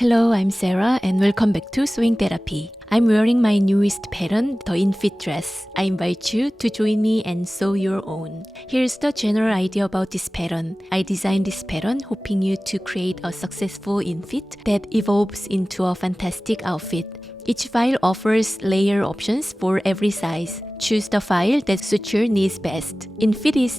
Hello, I'm Sarah and welcome back to Sewing Therapy. I'm wearing my newest pattern, the Infit dress. I invite you to join me and sew your own. Here's the general idea about this pattern. I designed this pattern hoping you to create a successful infit that evolves into a fantastic outfit. Each file offers layer options for every size. Choose the file that suits your needs best. Infit is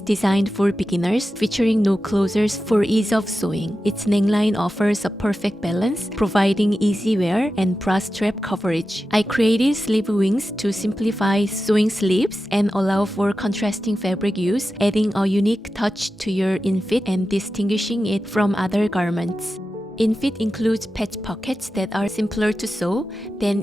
designed for beginners, featuring no closures for ease of sewing. Its neckline offers a perfect balance, providing easy wear and bra strap coverage. I created sleeve wings to simplify sewing sleeves and allow for contrasting fabric use, adding a unique touch to your infit and distinguishing it from other garments. Infit includes patch pockets that are simpler to sew than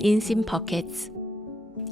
inseam pockets.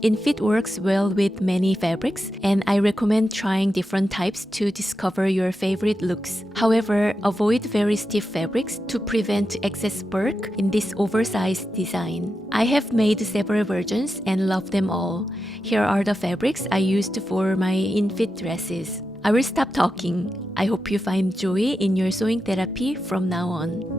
Infit works well with many fabrics, and I recommend trying different types to discover your favorite looks. However, avoid very stiff fabrics to prevent excess bulk in this oversized design. I have made several versions and love them all. Here are the fabrics I used for my infit dresses. I will stop talking. I hope you find joy in your sewing therapy from now on.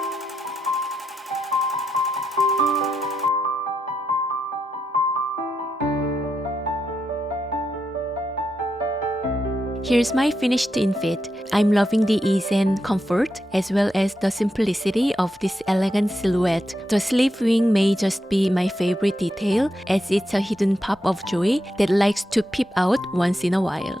Here's my finished Infit. I'm loving the ease and comfort as well as the simplicity of this elegant silhouette. The sleeve wing may just be my favorite detail as it's a hidden pop of joy that likes to peep out once in a while.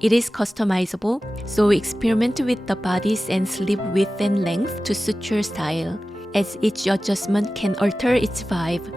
It is customizable, so experiment with the bodice and sleeve width and length to suit your style, as each adjustment can alter its vibe.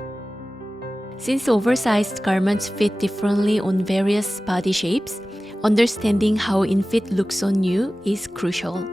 Since oversized garments fit differently on various body shapes, understanding how Infit looks on you is crucial.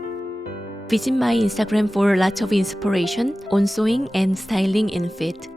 Visit my Instagram for lots of inspiration on sewing and styling Infit.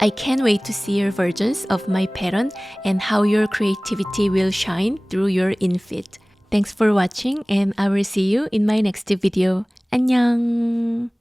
I can't wait to see your versions of my pattern and how your creativity will shine through your Infit. Thanks for watching and I will see you in my next video. 안녕!